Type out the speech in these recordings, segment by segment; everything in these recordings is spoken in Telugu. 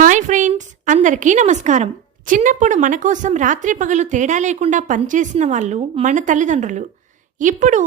హాయ్ ఫ్రెండ్స్, అందరికీ నమస్కారం. చిన్నప్పుడు మన కోసం రాత్రి పగలు తేడా లేకుండా పనిచేసిన వాళ్ళు మన తల్లిదండ్రులు. ఇప్పుడు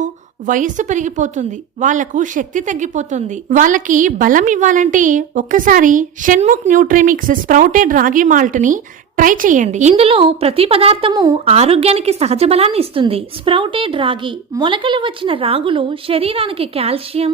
వయస్సు పెరిగిపోతుంది, వాళ్లకు శక్తి తగ్గిపోతుంది. వాళ్ళకి బలం ఇవ్వాలంటే ఒక్కసారి షణ్ముఖ్ న్యూట్రిమిక్స్ స్ప్రౌటెడ్ రాగి మాల్ట్ ని ట్రై చేయండి. ఇందులో ప్రతి పదార్థము ఆరోగ్యానికి సహజ బలాన్ని ఇస్తుంది. స్ప్రౌటెడ్ రాగి మొలకలు వచ్చిన రాగులు శరీరానికి కాల్షియం,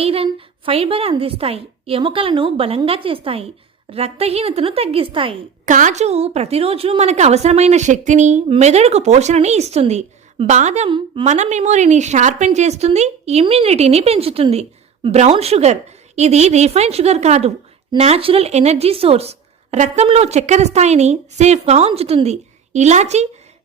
ఐరన్, ఫైబర్ అందిస్తాయి. ఎముకలను బలంగా చేస్తాయి, రక్తహీనతను తగ్గిస్తాయి. కాజు ప్రతిరోజు మనకు అవసరమైన శక్తిని, మెదడుకు పోషణని ఇస్తుంది. బాదం మన మెమొరీని షార్పెన్ చేస్తుంది, ఇమ్యూనిటీని పెంచుతుంది. బ్రౌన్ షుగర్, ఇది రిఫైన్డ్ షుగర్ కాదు, న్యాచురల్ ఎనర్జీ సోర్స్. రక్తంలో చక్కెర స్థాయిని సేఫ్గా ఉంచుతుంది. ఇలాచి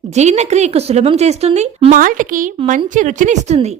జీర్ణక్రియకు సులభం చేస్తుంది, మాల్ట్కి మంచి రుచినిస్తుంది.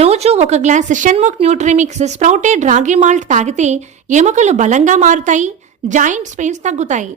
రోజు ఒక గ్లాస్ షణ్ముఖ్ న్యూట్రిమిక్స్ స్ప్రౌటెడ్ రాగి మాల్ట్ తాగితే ఎముకలు బలంగా మారుతాయి, జాయింట్స్ పెయిన్స్ తగ్గుతాయి.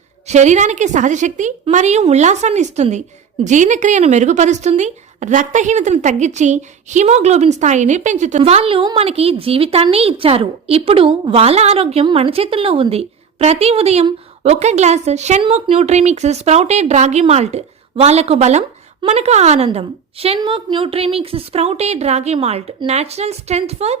శరీరానికి సహజ శక్తి మరియు ఉల్లాసాన్ని ఇస్తుంది. జీర్ణక్రియను మెరుగుపరుస్తుంది, రక్తహీనతను తగ్గించి హిమోగ్లోబిన్ స్థాయిని పెంచుతుంది. వాళ్ళు మనకి జీవితాన్ని ఇచ్చారు, ఇప్పుడు వాళ్ళ ఆరోగ్యం మన చేతుల్లో ఉంది. ప్రతి ఉదయం ఒక గ్లాస్ షణ్ముఖ్ న్యూట్రిమిక్స్ స్ప్రౌటెడ్ రాగి మాల్ట్. వాళ్లకు బలం, మనకు ఆనందం. షణ్ముఖ్ న్యూట్రిమిక్స్ స్ప్రౌటెడ్ రాగి malt, natural strength for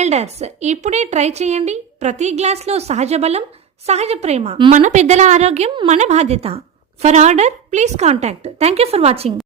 elders. ఇప్పుడే ట్రై చేయండి. ప్రతి గ్లాస్ లో సహజ బలం, సహజ ప్రేమ. మన పెద్దల ఆరోగ్యం మన బాధ్యత. For order please contact. Thank you for watching.